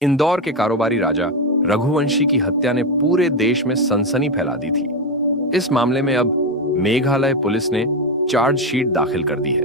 इंदौर के कारोबारी राजा रघुवंशी की हत्या ने पूरे देश में सनसनी फैला दी थी। इस मामले में अब मेघालय पुलिस ने चार्जशीट दाखिल कर दी है,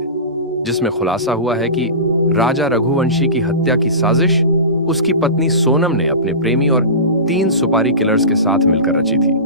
जिसमें खुलासा हुआ है कि राजा रघुवंशी की हत्या की साजिश उसकी पत्नी सोनम ने अपने प्रेमी और 3 सुपारी किलर्स के साथ मिलकर रची थी।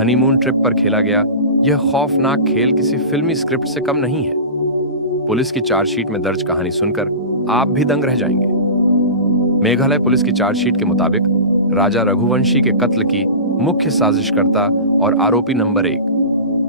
हनीमून ट्रिप पर खेला गया यह खौफनाक खेल किसी फिल्मी स्क्रिप्ट से कम नहीं है। पुलिस की चार्जशीट में दर्ज कहानी सुनकर आप भी दंग रह जाएंगे। मेघालय पुलिस की चार्जशीट के मुताबिक राजा रघुवंशी के कत्ल की मुख्य साजिशकर्ता और आरोपी नंबर 1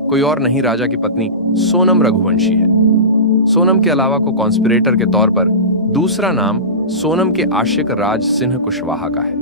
कोई और नहीं, राजा की पत्नी सोनम रघुवंशी है। सोनम के अलावा को कॉन्स्पिरेटर के तौर पर दूसरा नाम सोनम के आशिक राज सिंह कुशवाहा का है।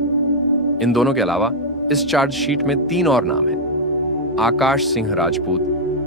इन दोनों के अलावा इस चार्जशीट में 3 और नाम हैं: आकाश सिंह राजपूत,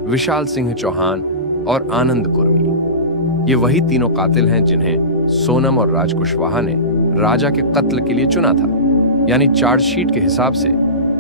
विशाल सिंह चौहान और आनंद कुर्मी। ये वही तीनों कातिल हैं जिन्हें सोनम और राज कुशवाहा ने राजा के कत्ल के लिए चुना था। यानी चार्जशीट के हिसाब से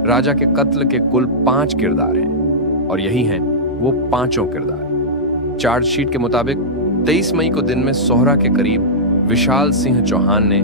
राजा के कत्ल के कुल 5 किरदार हैं और यही हैं वो 5 किरदार। चार्जशीट के मुताबिक 23 मई को दिन में सोहरा के करीब विशाल सिंह चौहान ने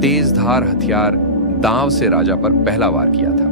तेजधार हथियार दांव से राजा पर पहला वार किया था।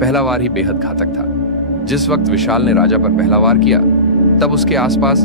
पहला वार ही बेहद घातक था। जिस वक्त विशाल ने राजा पर पहला वार किया, तब उसके आसपास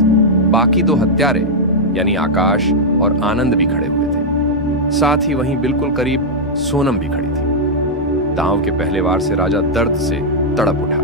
बाकी 2 हत्यारे यानी आकाश और आनंद भी खड़े हुए थे। साथ ही वहीं बिल्कुल करीब सोनम भी खड़ी थी। दांव के पहले वार से राजा दर्द से तड़प उठा।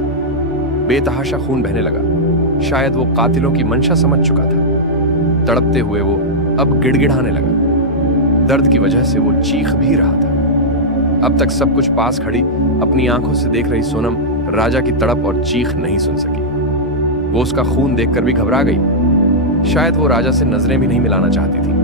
बेतहाशा खून बहने लगा। शायद वो कातिलों की मंशा समझ चुका था। तड़पते हुए वो अब गिड़गिड़ाने लगा। दर्द की वजह से वो चीख भी रहा था। अब तक सब कुछ पास खड़ी अपनी आंखों से देख रही सोनम राजा की तड़प और चीख नहीं सुन सकी। वो उसका खून देखकर भी घबरा गई। शायद वो राजा से नजरें भी नहीं मिलाना चाहती थी,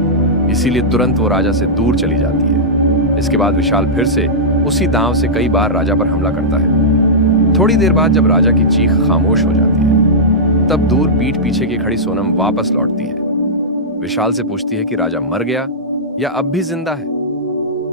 इसीलिए तुरंत वो राजा से दूर चली जाती है। इसके बाद विशाल फिर से उसी दांव से कई बार राजा पर हमला करता है। थोड़ी देर बाद जब राजा की चीख खामोश हो जाती है, तब दूर पीठ पीछे की खड़ी सोनम वापस लौटती है। विशाल से पूछती है कि राजा मर गया या अब भी जिंदा है।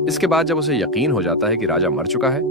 इसके बाद जब उसे यकीन हो जाता है कि राजा मर चुका है,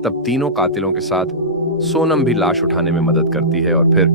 तब तीनों कातिलों के साथ सोनम भी लाश उठाने में मदद करती है और फिर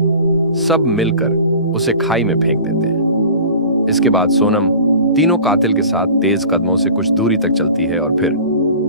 सब मिलकर उसे खाई में फेंक देते हैं। इसके बाद सोनम तीनों कातिल के साथ तेज कदमों से कुछ दूरी तक चलती है और फिर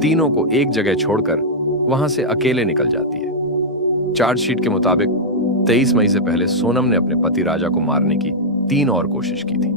तीनों को एक जगह छोड़कर वहां से अकेले निकल जाती है। चार्जशीट के मुताबिक 23 मई से पहले सोनम ने अपने पति राजा को मारने की 3 और कोशिश की थी।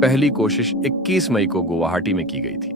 पहली कोशिश 21 मई को गुवाहाटी में की गई थी।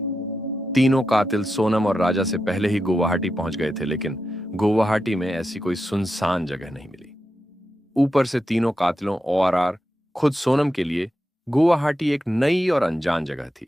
तीनों कातिल सोनम और राजा से पहले ही गुवाहाटी पहुंच गए थे, लेकिन गुवाहाटी में ऐसी कोई सुनसान जगह नहीं मिली। ऊपर से तीनों कातिलों और खुद सोनम के लिए गुवाहाटी एक नई और अनजान जगह थी।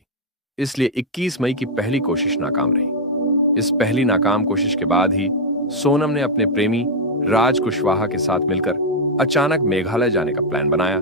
इसलिए 21 मई की पहली कोशिश नाकाम रही। इस पहली नाकाम कोशिश के बाद ही सोनम ने अपने प्रेमी राज कुशवाहा के साथ मिलकर अचानक मेघालय जाने का प्लान बनाया।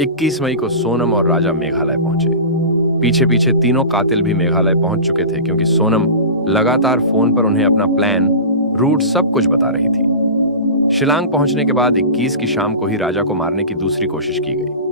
21 मई को सोनम और राजा मेघालय पहुंचे। पीछे पीछे तीनों कातिल भी मेघालय पहुंच चुके थे, क्योंकि सोनम लगातार फोन पर उन्हें अपना प्लान, रूट सब कुछ बता रही थी। शिलांग पहुंचने के बाद 21 की शाम को ही राजा को मारने की दूसरी कोशिश की गई।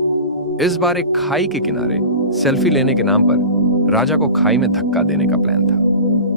इस बार एक खाई के किनारे सेल्फी लेने के नाम पर राजा को खाई में धक्का देने का प्लान था,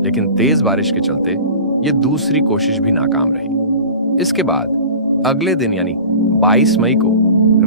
लेकिन तेज बारिश के चलते यह दूसरी कोशिश भी नाकाम रही। इसके बाद अगले दिन यानी 22 मई को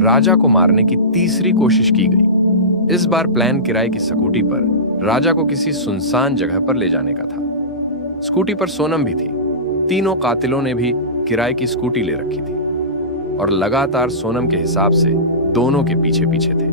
राजा को मारने की तीसरी कोशिश की गई। इस बार प्लान किराए की स्कूटी पर राजा को किसी सुनसान जगह पर ले जाने का था। स्कूटी पर सोनम भी थी। तीनों कातिलों ने भी किराए की स्कूटी ले रखी थी और लगातार सोनम के हिसाब से दोनों के पीछे पीछे थे।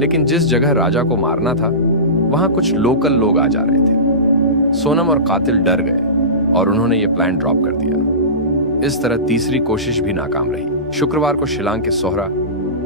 लेकिन जिस जगह राजा को मारना था, वहां कुछ लोकल लोग आ जा रहे थे। सोनम और कातिल डर गए और उन्होंने ये प्लान ड्रॉप कर दिया। इस तरह तीसरी कोशिश भी नाकाम रही। शुक्रवार को शिलांग के Sohra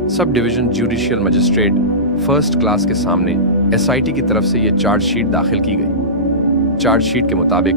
sub division judicial magistrate first class के सामने एसआईटी की तरफ से यह चार्जशीट दाखिल की गई। चार्जशीट के मुताबिक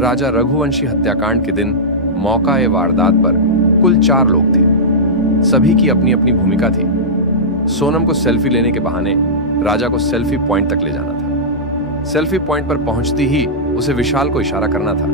राजा रघुवंशी हत्याकांड के दिन मौका-ए वारदात पर कुल 4 लोग थे। सभी की अपनी अपनी भूमिका थी। सोनम को सेल्फी लेने के बहाने राजा को सेल्फी पॉइंट तक ले जाना था। सेल्फी पॉइंट पर पहुंचती ही उसे विशाल को इशारा करना था।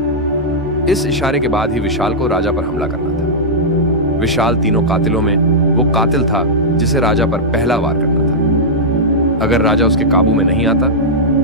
इस इशारे के बाद ही विशाल को राजा पर हमला करना था। विशाल तीनों कातिलों में वो कातिल था जिसे राजा पर पहला वार करना था। अगर राजा उसके काबू में नहीं आता,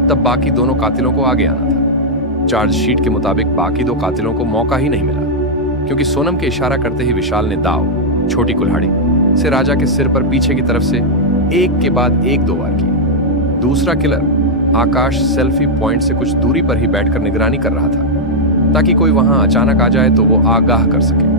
तब बाकी दोनों कातिलों को आगे आना था। चार्जशीट के मुताबिक बाकी 2 कातिलों को मौका ही नहीं मिला, क्योंकि सोनम के इशारा करते ही विशाल ने दाव, छोटी कुल्हाड़ी से राजा के सिर पर पीछे की तरफ से एक के बाद एक 2 वार किए। दूसरा किलर आकाश सेल्फी पॉइंट से कुछ दूरी पर ही बैठकर निगरानी कर रहा था, ताकि कोई वहां अचानक आ जाए तो वो आगाह कर सके।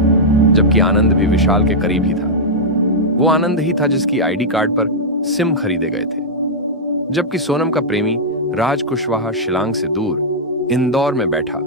जबकि आनंद भी विशाल के करीब ही था। वो आनंद ही था जिसकी आईडी कार्ड पर सिम खरीदे गए थे। जबकि सोनम का प्रेमी राज कुशवाहा शिलांग से दूर इंदौर में बैठा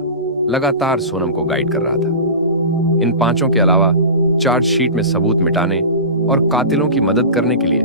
लगातार सोनम को गाइड कर रहा था। इन पांचों के अलावा चार्जशीट में सबूत मिटाने और कातिलों की मदद करने के लिए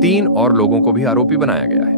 3 और लोगों को भी आरोपी बनाया गया है।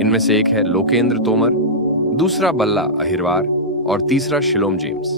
इनमें से एक है लोकेंद्र तोमर, दूसरा बल्ला अहिरवार और तीसरा शिलोम जेम्स।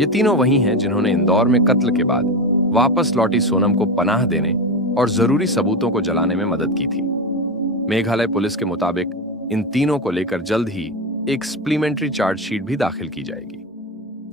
ये तीनों वही हैं जिन्होंने इंदौर में कत्ल के बाद वापस लौटी सोनम को पनाह देने और जरूरी सबूतों को जलाने में मदद की थी। मेघालय पुलिस के मुताबिक इन तीनों को लेकर जल्द ही एक सप्लीमेंट्री चार्जशीट भी दाखिल की जाएगी।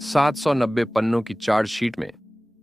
790 पन्नों की चार्जशीट में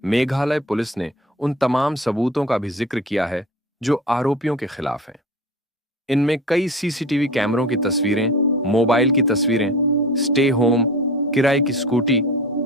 मेघालय पुलिस ने उन तमाम सबूतों का भी जिक्र किया है जो आरोपियों के खिलाफ हैं। इनमें कई सीसीटीवी कैमरों की तस्वीरें, मोबाइल की तस्वीरें, स्टे होम, किराए की स्कूटी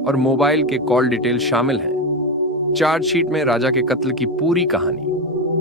और मोबाइल के कॉल डिटेल शामिल हैं। चार्जशीट में राजा के कत्ल की पूरी कहानी,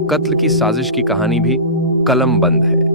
कत्ल की साजिश की कहानी भी कलमबंद है।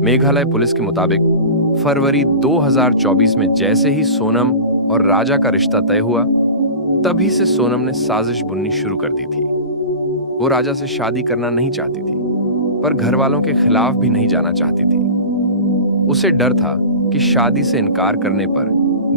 मेघालय पुलिस के मुताबिक फरवरी 2024 में जैसे ही सोनम और राजा का रिश्ता तय हुआ, तभी से सोनम ने साजिश बुननी शुरू कर दी थी। वो राजा से शादी करना नहीं चाहती थी, पर घर वालों के खिलाफ भी नहीं जाना चाहती थी। उसे डर था कि शादी से इनकार करने पर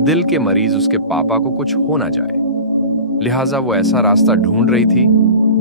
दिल के मरीज उसके पापा को कुछ हो ना जाए। लिहाजा वो ऐसा रास्ता ढूंढ रही थी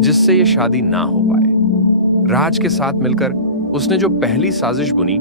जिससे ये शादी ना हो पाए। राज के साथ मिलकर उसने जो पहली साजिश बुनी,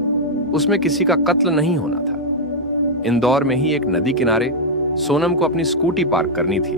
उसमें किसी का कत्ल नहीं होना था। इंदौर में ही एक नदी किनारे सोनम को अपनी स्कूटी पार्क करनी थी,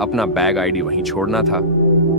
अपना बैग आईडी वहीं छोड़ना था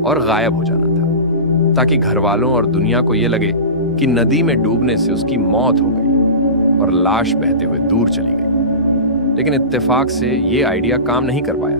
और गायब हो जाना था, ताकि घर वालों और दुनिया को यह लगे कि नदी में डूबने से उसकी मौत हो गई और लाश बहते हुए दूर चली गई। लेकिन इत्तेफाक से यह आइडिया काम नहीं कर पाया।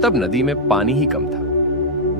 तब नदी में पानी ही कम था।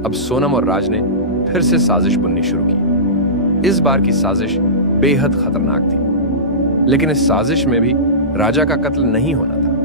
अब सोनम और राज ने फिर से साजिश बुननी शुरू की। इस बार की साजिश बेहद खतरनाक थी, लेकिन इस साजिश में भी राजा का कत्ल नहीं होना था।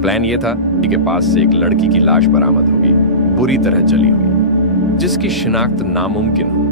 प्लान यह था कि के पास से एक लड़की की लाश बरामद होगी, बुरी तरह जली हुई, जिसकी शिनाख्त नामुमकिन हो।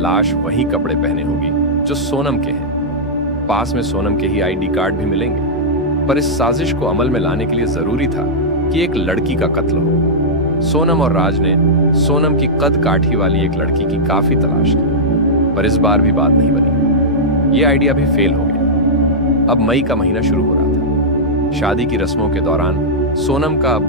लाश वही कपड़े पहने होगी जो सोनम के हैं। पास में सोनम के ही आईडी कार्ड भी मिलेंगे। पर इस साजिश को अमल में लाने के लिए जरूरी था कि एक लड़की का कत्ल हो। सोनम और राज ने सोनम की कद काठी वाली एक लड़की की काफी तलाश की, पर इस बार भी बात नहीं बनी। यह आइडिया भी फेल हो गया। अब मई का महीना शुरू हो रहा था। शादी की रस्मों के दौरान सोनम का अब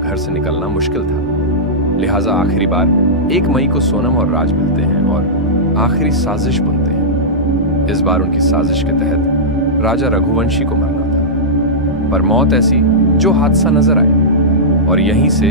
घर से निकलना मुश्किल था। लिहाजा आखिरी बार 1 मई को सोनम और राज मिलते हैं और आखिरी साजिश बुनते हैं। इस बार उनकी साजिश के तहत राजा रघुवंशी को मरना था, पर मौत ऐसी जो हादसा नजर आए, और यहीं से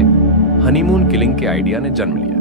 हनीमून किलिंग के आइडिया ने जन्म लिया।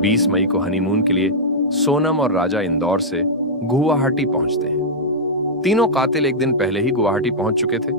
20 मई को हनीमून के लिए सोनम और राजा इंदौर से गुवाहाटी पहुंचते हैं। तीनों कातिल एक दिन पहले ही गुवाहाटी पहुंच चुके थे।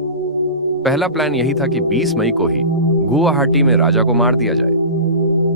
पहला प्लान यही था कि 20 मई को ही गुवाहाटी में राजा को मार दिया जाए,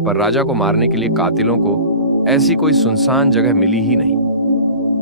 पर राजा को मारने के लिए कातिलों को ऐसी कोई सुनसान जगह मिली ही नहीं।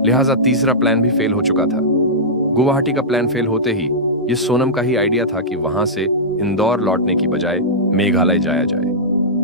लिहाजा तीसरा प्लान भी फेल हो चुका था। गुवाहाटी का प्लान फेल होते ही ये सोनम का ही आइडिया था कि वहां से इंदौर लौटने की बजाय मेघालय जाया जाए।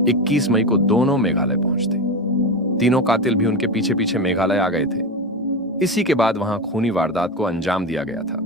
21 मई को दोनों मेघालय पहुंचते। तीनों कातिल भी उनके पीछे पीछे मेघालय आ गए थे। इसी के बाद वहां खूनी वारदात को अंजाम दिया गया था।